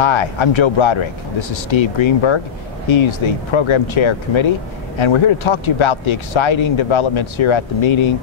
Hi, I'm Joe Broderick. This is Steve Greenberg. He's the Program Chair Committee, and we're here to talk to you about the exciting developments here at the meeting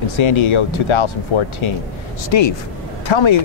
in San Diego 2014. Steve, tell me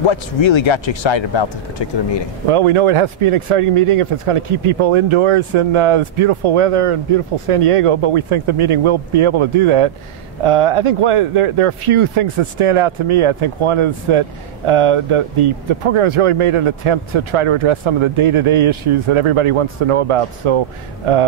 what's really got you excited about this particular meeting? Well, we know it has to be an exciting meeting if it's going to keep people indoors in this beautiful weather and beautiful San Diego, but we think the meeting will be able to do that. I think there are a few things that stand out to me. I think one is that the program has really made an attempt to try to address some of the day-to-day issues that everybody wants to know about. So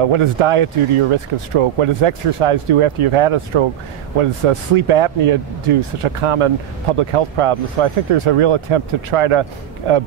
what does diet do to your risk of stroke? What does exercise do after you've had a stroke? What does sleep apnea do, such a common public health problem? So I think there's a real attempt to try to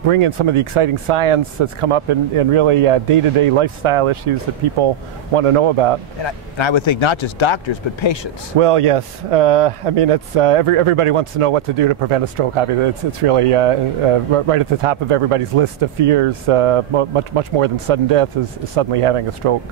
bring in some of the exciting science that's come up in really day-to-day lifestyle issues that people want to know about. And I would think not just doctors, but patients. Well, yes. I mean, it's everybody wants to know what to do to prevent a stroke. Obviously, it's really right at the top of everybody's list of fears. Much more than sudden death is suddenly having a stroke.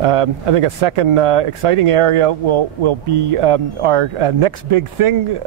I think a second exciting area will be our next big thing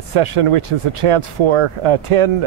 session, which is a chance for 10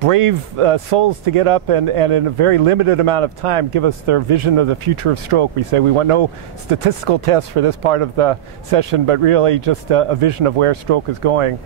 brave souls to get up and in a very limited amount of time give us their vision of the future of stroke. We say we want no statistical tests for this part of the session, but really just a vision of where stroke is going.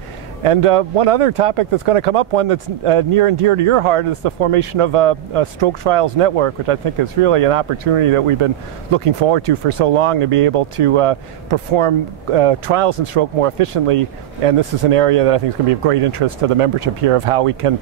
And one other topic that's going to come up, one that's near and dear to your heart, is the formation of a stroke trials network, which I think is really an opportunity that we've been looking forward to for so long, to be able to perform trials in stroke more efficiently. And this is an area that I think is going to be of great interest to the membership here, of how we can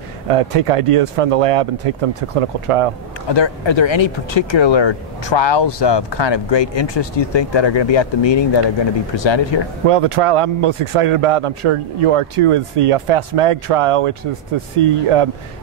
take ideas from the lab and take them to clinical trial. Are there any particular trials of kind of great interest, you think, that are going to be at the meeting that are going to be presented here? Well, the trial I'm most excited about, and I'm sure you are too, is the FAST-MAG trial, which is to see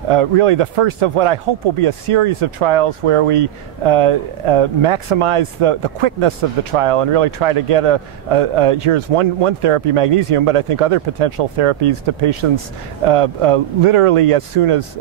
really the first of what I hope will be a series of trials where we maximize the quickness of the trial and really try to get here's one therapy, magnesium, but I think other potential therapies to patients literally as soon as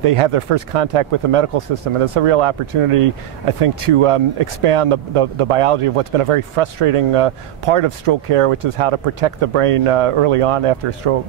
they have their first contact with the medical system. And it's a real opportunity, I think, to expand the biology of what's been a very frustrating part of stroke care, which is how to protect the brain early on after a stroke.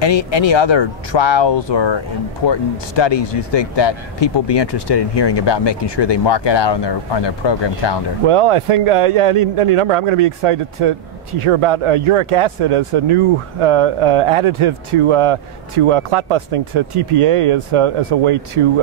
Any other trials or important studies you think that people be interested in hearing about, making sure they mark it out on their program calendar? Well, I think yeah, any number. I'm going to be excited to hear about uric acid as a new additive to clot busting, to TPA, as a way to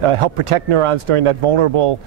help protect neurons during that vulnerable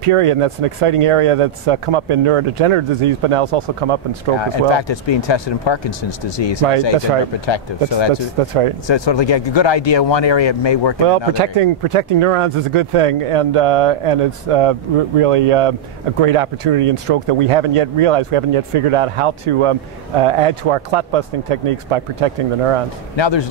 period. And that's an exciting area that's come up in neurodegenerative disease, but now it's also come up in stroke as well. In fact, it's being tested in Parkinson's disease. Right, that's right. Protective. That's right. So it's sort of like a good idea. One area may work. Well, in another protecting neurons is a good thing, and it's really a great opportunity in stroke that we haven't yet realized. We haven't yet figured out how to add to our clot busting techniques by protecting the neurons. Now, there's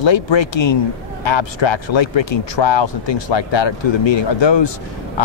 late-breaking abstracts or late-breaking trials and things like that through the meeting. Are those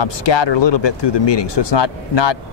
scattered a little bit through the meeting? So it's not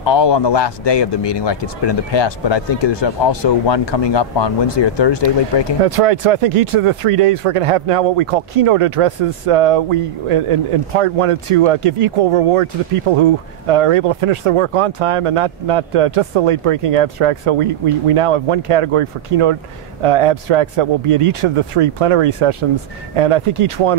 all on the last day of the meeting like it's been in the past, but I think there's also one coming up on Wednesday or Thursday, late-breaking? That's right. So I think each of the 3 days we're going to have now what we call keynote addresses. We, in part, wanted to give equal reward to the people who are able to finish their work on time and not just the late-breaking abstracts. So we now have one category for keynote abstracts that will be at each of the 3 plenary sessions, and I think each one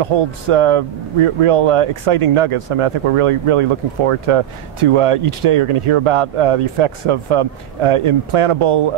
holds real exciting nuggets. I mean, I think we're really looking forward to each day. You're going to hear about the effects of implantable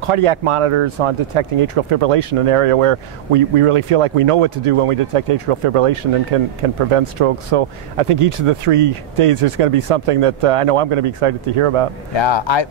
cardiac monitors on detecting atrial fibrillation, an area where we really feel like we know what to do when we detect atrial fibrillation and can prevent stroke. So I think each of the 3 days there's going to be something that I know I'm going to be excited to hear about. Yeah, I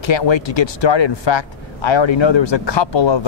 can't wait to get started. In fact, I already know there was a couple of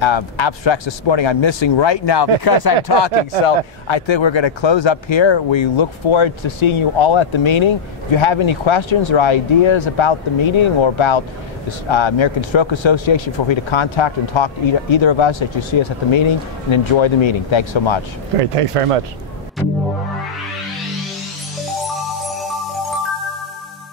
abstracts this morning I'm missing right now because I'm talking. So I think we're going to close up here. We look forward to seeing you all at the meeting. If you have any questions or ideas about the meeting or about the American Stroke Association, feel free to contact and talk to either of us as you see us at the meeting, and enjoy the meeting. Thanks so much. Great. Thanks very much.